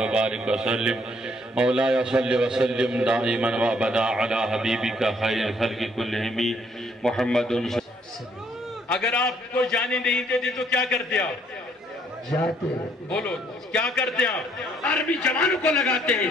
وبارك وسلم مولاي صل وسلم دائما وابدا على حبيبك خير الخلق كلهم محمد. اگر آپ کو جانے نہیں دیتے تو کیا کرتے آپ؟ جاتے. بولو کیا کرتے آپ؟ عربی جوانوں کو لگاتے ہیں.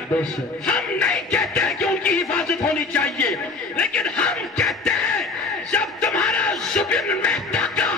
ہم نہیں کہتے کہ ان کی حفاظت ہونی چاہیے، لیکن ہم کہتے ہیں جب تمہارا زبن مہتا کا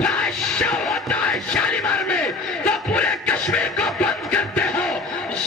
بادشاہ ہوتا ہے شالیمار میں تو پورے کشمیر کو بند کرتے ہو.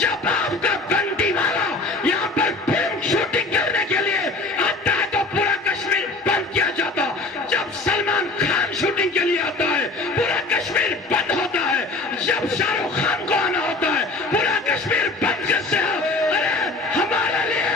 جب آپ کا بندی والا یہاں پر فلم شوٹنگ کرنے کے لیے آتا ہے تو پورا کشمیر بند کیا جاتا. جب سلمان خان شوٹنگ کے لیے آتا ہے پورا کشمیر بند ہوتا ہے. جب شاہ رخ خان کو آنا ہوتا ہے پورا کشمیر بند کرتے ہیں. ارے ہمارے لیے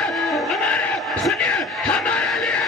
ہمارے لیے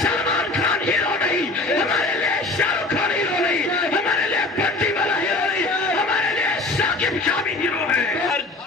سلمان خان ہیرو نہیں، ہمارے لیے شاہ رخ خان ہیرو نہیں، ہمارے لیے بندی والا ہیرو نہیں، ہمارے لیے ثاقب شامی ہیرو ہے.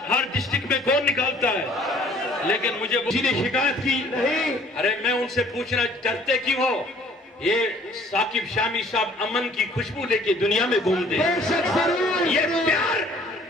ہر ڈسٹرکٹ میں کون نکالتا ہے؟ لیکن مجھے کسی نے شکایت کی نہیں. ارے میں ان سے پوچھنا ڈرتے کیوں ہو؟ یہ ثاقب شامی صاحب امن کی خوشبو لے کے دنیا میں گھومتے ہیں.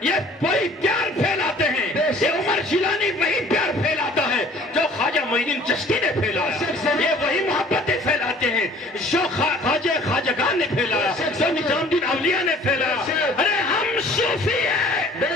یہ وہی پیار پھیلاتے ہیں. یہ عمر جیلانی وہی پیار پھیلاتا ہے جو خواجہ معین الدین چشتی نے پھیلایا. یہ وہی محبتیں پھیلاتے ہیں جو خواجہ خواجگان نے پھیلایا، جو نظام الدین اولیاء نے پھیلایا. ارے ہم صوفی ہیں،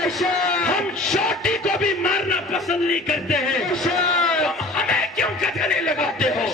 ہم چوٹی کو بھی مارنا پسند نہیں کرتے ہیں. تم ہمیں کیوں کتنے لگاتے ہو؟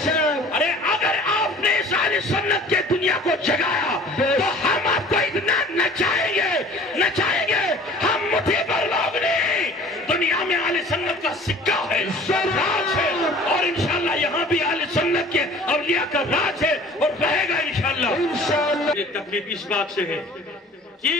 ارے اگر آپ نے اس اہل سنت کے دنیا کو جگایا تو ہم آپ کو اتنا نچائیں گے. ہم متبر لوگ نہیں. دنیا میں اہل سنت کا سکہ ہے، راج ہے، اور انشاءاللہ یہاں بھی اہل سنت کے اولیاء کا راج ہے اور رہے گا انشاءاللہ. یہ تکلیف اس بات سے ہے کہ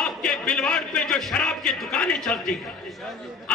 آپ کے بلواڑ پہ جو شراب کی دکانیں چلتی ہیں،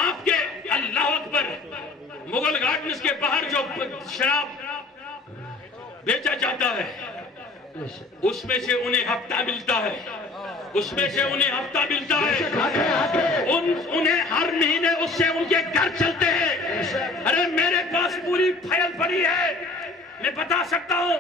آپ کے اللہ اکبر مغل گارڈنز کے باہر جو شراب بیچا جاتا ہے اس میں سے انہیں ہفتہ ملتا ہے، انہیں ہر مہینے اس سے ان کے گھر چلتے ہیں. ارے میرے پاس پوری فائل پڑی ہے، میں بتا سکتا ہوں،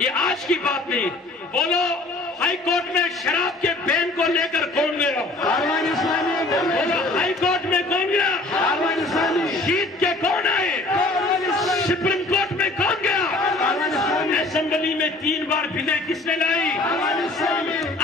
یہ آج کی بات نہیں. بولو ہائی کورٹ میں شراب کے بین کو لے کر کون گیا؟ بولو ہائی کورٹ میں کون گیا؟ جیت کے کون آئے؟ سپریم کورٹ میں کون گیا؟ اسمبلی میں 3 بار بلیں کس نے لائی؟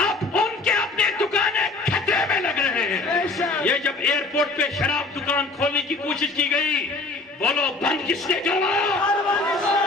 اب ان کے اپنے دکانیں خطرے میں لگ رہے ہیں. یہ جب ایئرپورٹ پہ شراب دکان کھولنے کی کوشش کی گئی، بولو بند کس نے کروایا؟